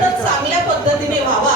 बैठक चांगल्या पद्धतीने व्हावा,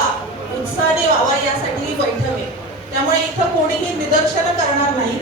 उत्साहाने व्हावा यासाठी ही बैठक आहे. त्यामुळे इथं कोणीही निदर्शनं करणार नाही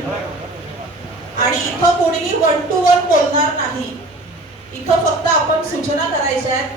आणि इथं कोणीही वन टू वन बोलणार नाही. इथं फक्त आपण सूचना करायच्या आहेत.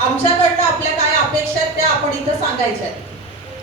आमच्याकडनं आपल्या काय अपेक्षा आहेत त्या आपण इथं सांगायच्या आहेत.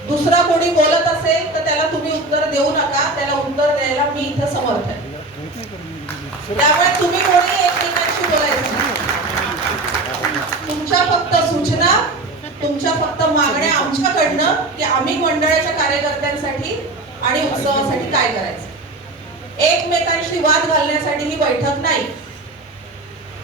दुसरा कोणी बोलत असेल तर त्याला तुम्ही उत्तर देऊ नका, त्याला उत्तर द्यायला मी इथं समर्थ आहे. त्यामुळे तुम्ही कोणी एकमेकांशी बोलायचं नाही. तुमच्या फक्त सूचना, तुमच्या फक्त मागण्या आमच्याकडनं की आम्ही मंडळाच्या कार्यकर्त्यांसाठी आणि उत्सवासाठी काय करायचं. एकमेकांशी वाद घालण्यासाठी ही बैठक नाही.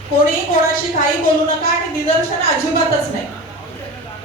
कोणीही कोणाशी काही बोलू नका आणि निदर्शन अजिबातच नाही.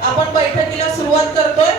आपण बैठकीला सुरुवात करतोय.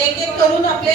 एक एक करून आपले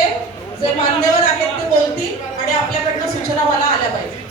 जे मान्यवर आहेत ते बोलतील आणि आपल्याकडनं सूचना मला आल्या पाहिजे.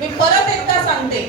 मी परत एकदा सांगते,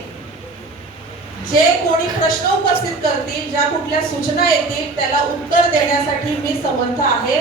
जे कोणी प्रश्न उपस्थित करतील, ज्या कुठल्या सूचना येतील त्याला उत्तर देण्यासाठी मी समर्थ आहे.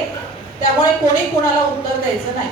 त्यामुळे कोणी कोणाला उत्तर द्यायचं नाही.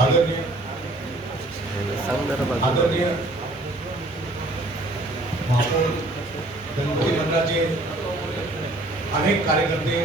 आदरणीय महापौर, मंडळाचे अनेक कार्यकर्ते